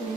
શું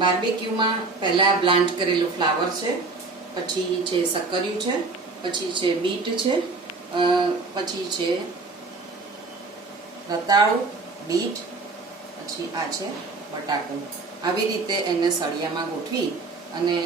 બાર્બીક્યુમાં પહેલા બ્લાન્ચ કરેલું ફ્લાવર છે, પછી છે શક્કરિયું છે, પછી છે બીટ છે, પછી છે રતાળું, બીટ, પછી આ છે બટાકું. આવી રીતે એને સળિયામાં ગોઠવી અને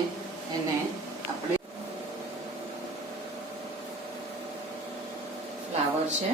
એને આપણે ફ્લાવર છે,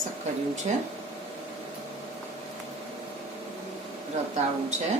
શક્કરિયું છે, રતાળું છે,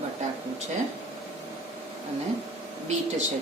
બટાકું છે અને બીટ છે.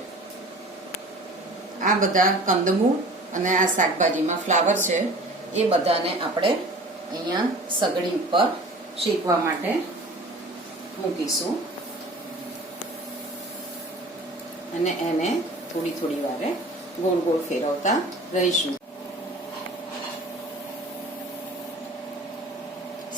આ બધા કંદમૂળ અને આ શાકભાજીમાં ફ્લાવર છે એ બધાને આપણે અહીંયા સગડી ઉપર શેકવા માટે મૂકીશું અને એને થોડી થોડી વારે ગોળ ગોળ ફેરવતા રહીશું.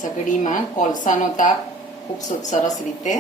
સગડીમાં કોલસાનો તાપ ખૂબ સરસ રીતે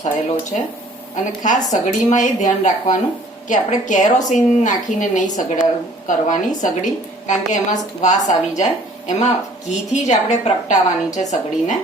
થયેલો છે અને ખાસ સગડીમાં એ ધ્યાન રાખવાનું કે આપણે કેરોસીન નાખીને નહીં કરવાની સગડી, કારણ કે એમાં વાસ આવી જાય. એમાં ઘીથી જ આપણે પ્રગટાવવાની છે સગડીને,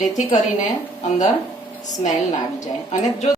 જેથી કરીને અંદર સ્મેલ ના આવી જાય. અને જો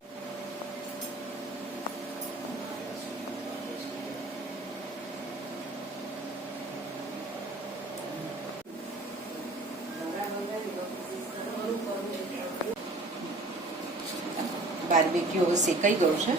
બાર્બીક્યુ હવે શેકાઈ ગયું છે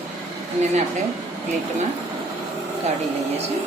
અને એને આપણે પ્લેટમાં કાઢી લઈએ છીએ.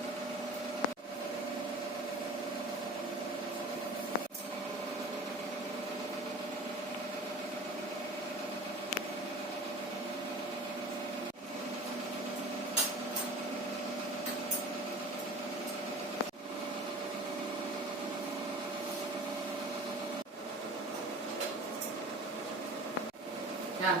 હા,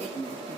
1 મિનિટ.